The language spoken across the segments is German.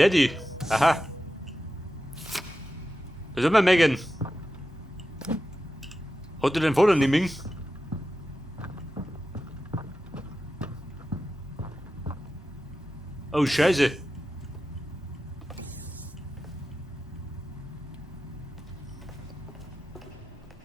Daddy. Aha. Da sind wir, Megan. Hat du den Vater nicht mehr? Oh, Scheiße.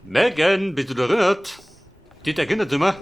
Megan, bist du da erinnert? Steht der Kinderzimmer?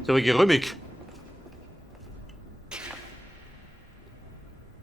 Ist aber geräumig.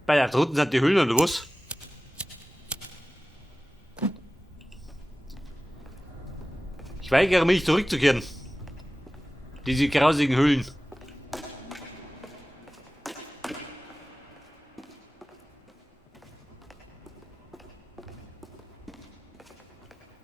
Bei der dritten sind die Höhlen oder was? Ich weigere mich zurückzukehren. Diese grausigen Höhlen.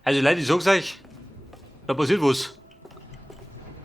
Also Leute, ich sag's euch, da passiert was.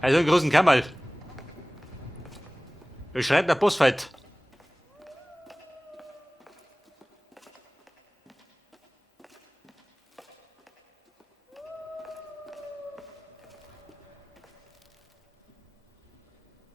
Also einen großen Kammerl. Da schreit der Bossfight.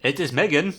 Hätte es Megan?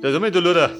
Da sind wir, du Luder.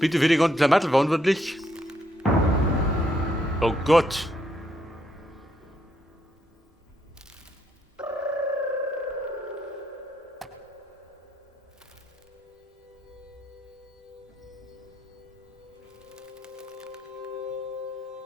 Bitte für die ganzen Klamattel verantwortlich. Oh Gott.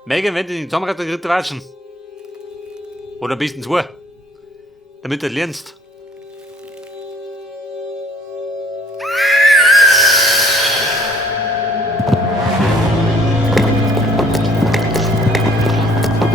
Megan, wenn du den Zahnrad der Dritte watschen. Oder am besten zwei. Damit du lernst.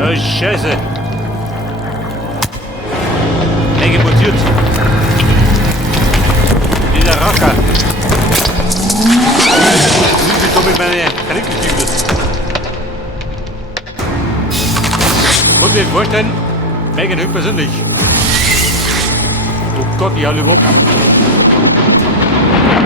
Oh, Scheiße. Megan mutiert. Dieser Racker. Ich bin so mit meinen Kreditgestiefel. Und wir vorstellen, Megan höchstpersönlich. Oh Gott, die alle überhaupt.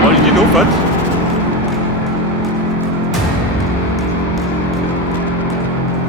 Weil ich den Aufwand.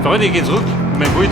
Freunde, ich geh zurück in mein Wald.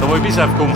Da wo ich bis aufkomme.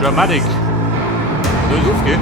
Dramatik. Soll ich aufgehen?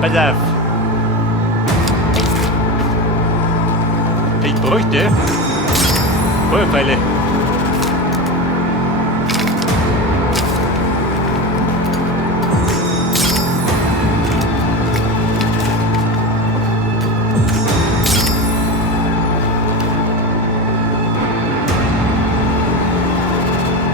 Pass auf. Ich bräuchte Feuerpfeile.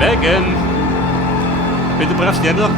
Megan! Bitte brauchst du die noch?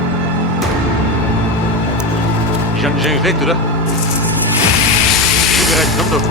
Ich hab dich schon geschleckt, oder? Zugereicht, komm doch.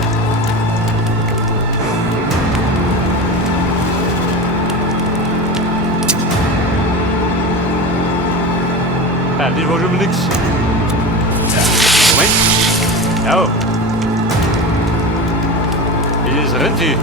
Ja, das war schon mal nix. Moment. Ja. Das ist Renti.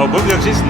Oh, Bumm, wir schießen.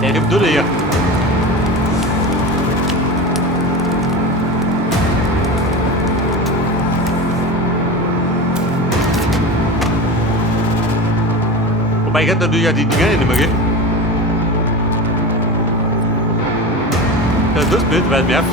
Der nimmt Dulle hier. Wobei ich hätte natürlich ja die Dinger nicht mehr, gell? Das ist das Bild, weil es nervt.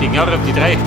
Genau auf die 3.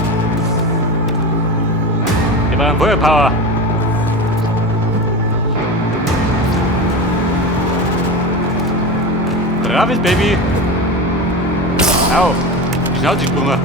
Wir brauchen Feuerpower. Braves Baby. Au. Die Schnauze gesprungen.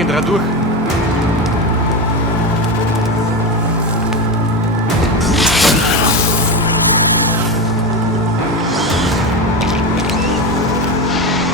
Megan dran durch.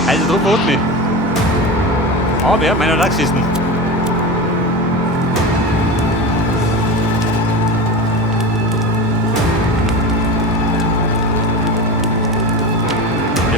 Also drauf hat mich. Aber meiner Lachs ist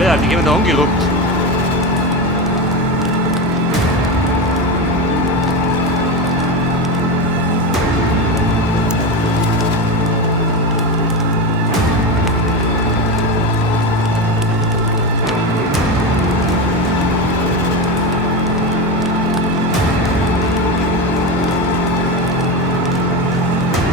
ja, die gehen da angerückt.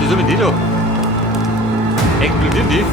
Wieso sind die da? Explodieren die?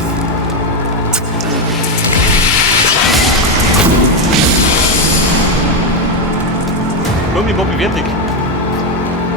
Komm, ich mach mich fertig.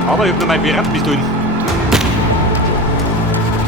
Aber ich hab noch meine Piratpistolen.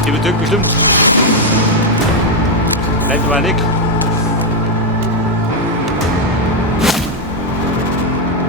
Die überzeugt bestimmt. Vielleicht aber auch nicht.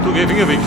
Du, geh Finger weg.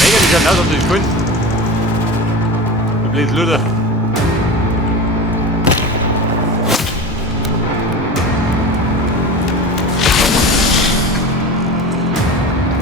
Eigentlich schaut aus, ob du spielen. Du blödes Luder.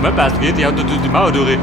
Mein Pass geht, die haut durch die Mauer durch.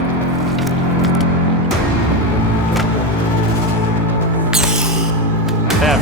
Ja.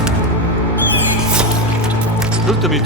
Schluss damit.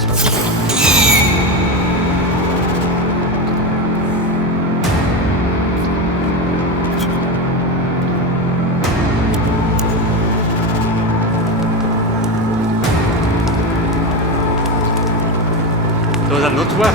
Da sind noch zwei.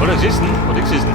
Oder sitzen, oder ich sitzen.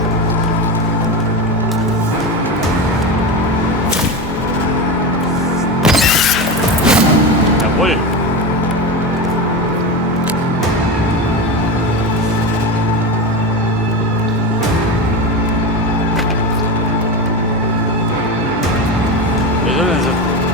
Jawohl.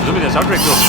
So mit der Soundtrack noch.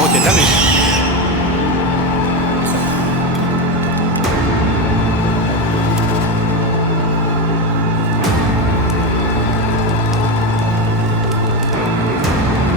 Oh, der kann nicht.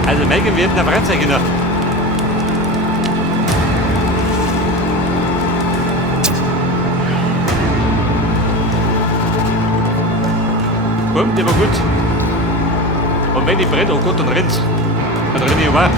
Also Megan wird der Brandzeichen noch. Kommt, der war gut. Und wenn die brennt, oh Gott, dann rennt. Dann renne ich um auch.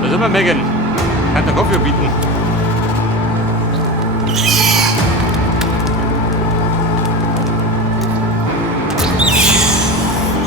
Was sind wir, Megan? Kann der Kaffee bieten?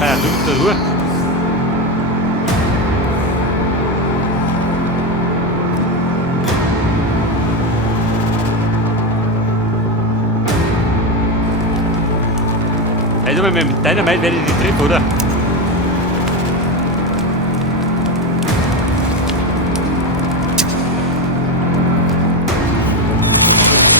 Ja, du bist da Ruhe. Also mit deiner Meinung werde ich nicht treffen, oder?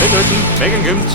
Weghalten, Megan kommt.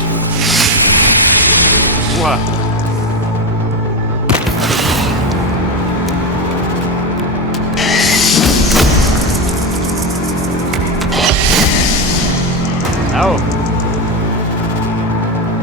Oha. Au.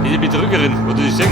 Diese Betrügerin, wo du dich sehen.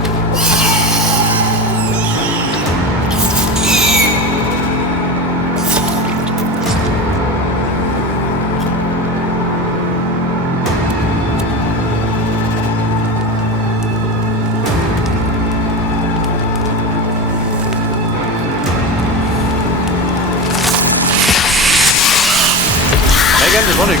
Das war nix.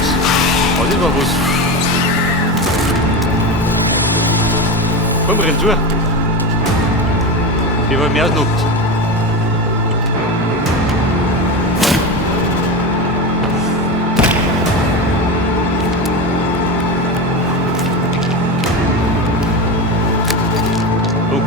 Aber das war was. Komm, renn zu. Die war mehr ausgenockt.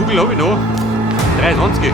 Kugel habe ich noch. 23.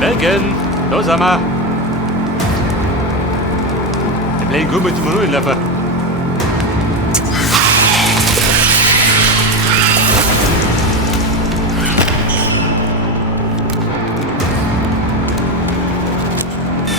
Belgien, da sind wir. Der kleine Kumpel müssen wir nur hinlaufen.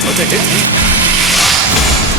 Was der Kästen?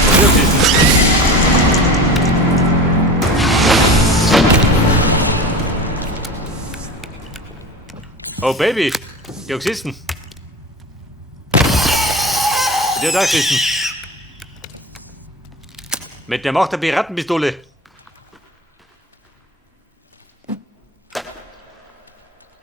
Was ist das? Oh Baby, die hat geschissen. Die hat auch geschissen. Mit der Macht der Piratenpistole.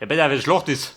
Ja, besser, wenn es Schlacht ist.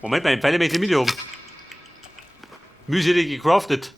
Moment mal, den Pfeil möchte ich mit haben. Mühselig gecraftet.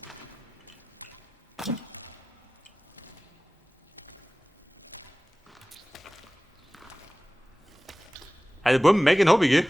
Also Bomben, Megan habe ich, gell?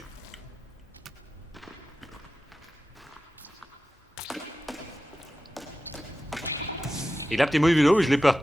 Ich glaube, die muss ich wieder umschlippen.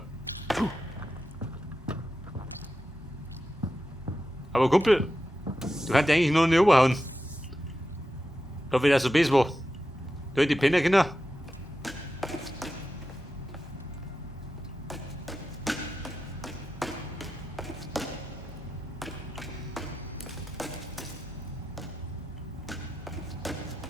Aber Kumpel, du kannst eigentlich noch nicht umhauen. Da wieder so besser war. Da hätte die Penner können.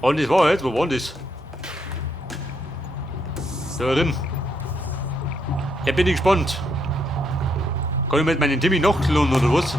Und das war jetzt, wo war das? Da drin. Ja, bin ich gespannt. Kann ich mit meinem Timmy nachklonen oder was?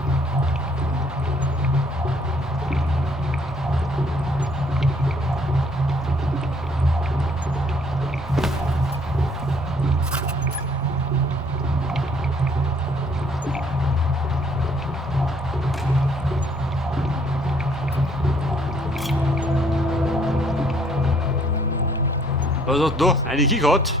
Was hat da? Eine Keycard?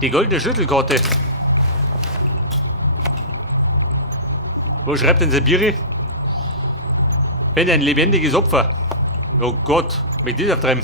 Die goldene Schlüsselkarte. Wo schreibt denn Sabiri? Wenn ein lebendiges Opfer. Oh Gott, mit dieser Treiben.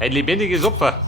Ein lebendiges Opfer.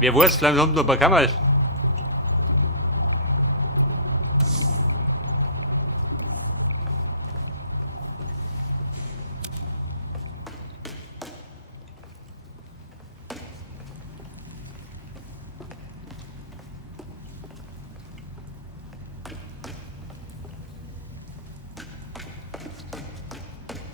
Wer weiß, vielleicht haben wir noch ein paar Kammerl.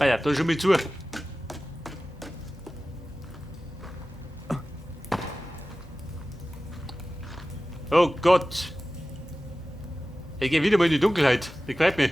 Ah ja, da schon mit zu. Oh Gott. Ich gehe wieder mal in die Dunkelheit. Das gefällt mir.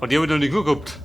Und die habe ich noch nicht genug gehabt.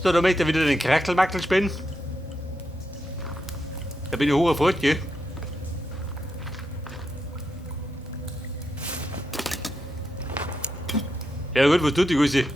So, da möchte ich wieder den Krackelmackel spielen. Da bin ich hoch erfreut, gell? Ja gut, was tut die Gussi?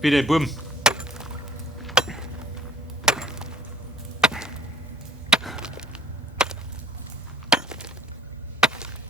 Wieder ein Buben.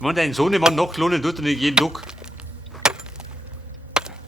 Wenn dein Sohnemann nachlohnen tut er nicht jeden Tag.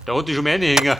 Da hat die schon mehr hängen.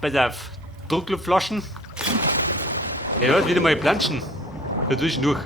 Pass auf, Druckluftflaschen. Er hört wieder mal planschen. Dazwischendurch.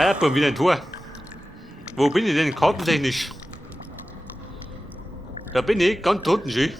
Feierbaum, wieder ein Tor. Wo bin ich denn kartentechnisch? Da bin ich, ganz unten schon.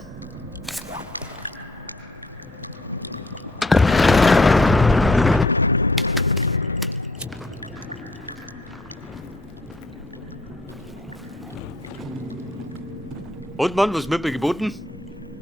Und Mann, was wird mir geboten?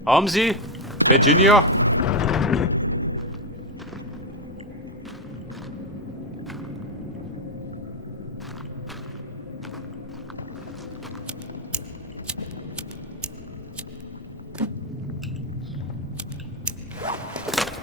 Haben Sie? Virginia?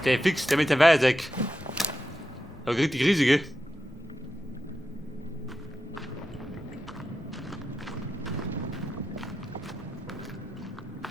Der fix, der mit dem Weiersack. Da kriegt die riesige.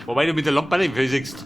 Wobei du mit der Lampe nicht viel siehst.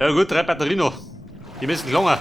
Ja gut, 3 Batterien noch. Die müssen länger.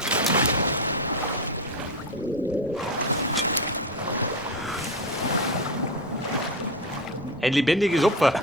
Ein lebendiges Opfer.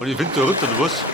Und ich finde so runter, oder was?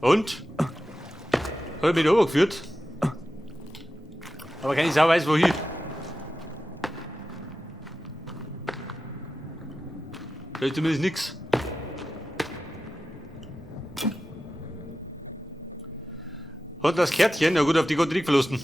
Und? Hab ich mich da rübergeführt? Aber keine Sau weiß wohin. Da ist zumindest nix. Und das Kärtchen, na gut, auf die konnte ich nicht verlassen.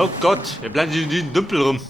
Oh Gott, wir bleiben in diesem Dümpel rum.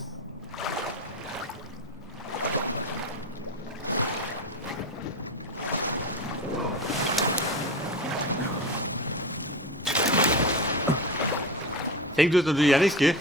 Denkt du natürlich ja nichts, gell?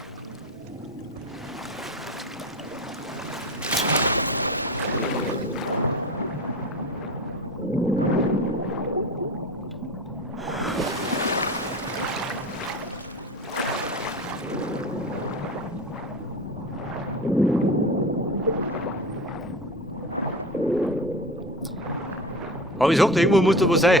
Aber ich sagte, irgendwo muss da was sein.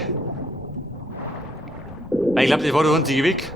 Ich glaube, das war der einzige Weg.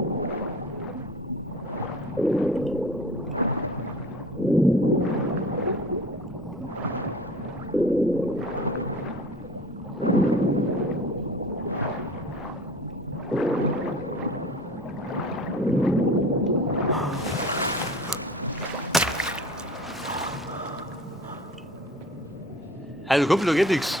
Also komm, da geht nix.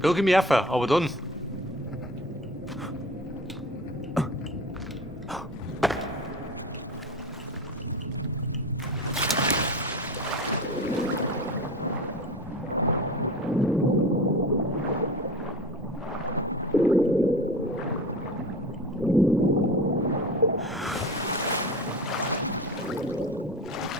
Da geh ich mir einfach, aber dann.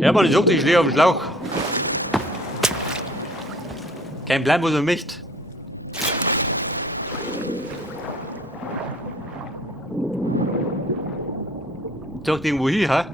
Ja, man, ich sagte, ich stehe auf dem Schlauch. Kein Plan, was er möchte. Sagt irgendwo hin, ha?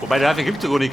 Wobei, dafür gibt's ja gar nicht.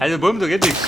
Also, bumm, da geht nichts.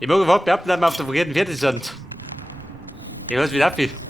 Ich mag überhaupt behaupten, dass wir auf der verkehrten Fährte sind. Ich weiß, wie das ist.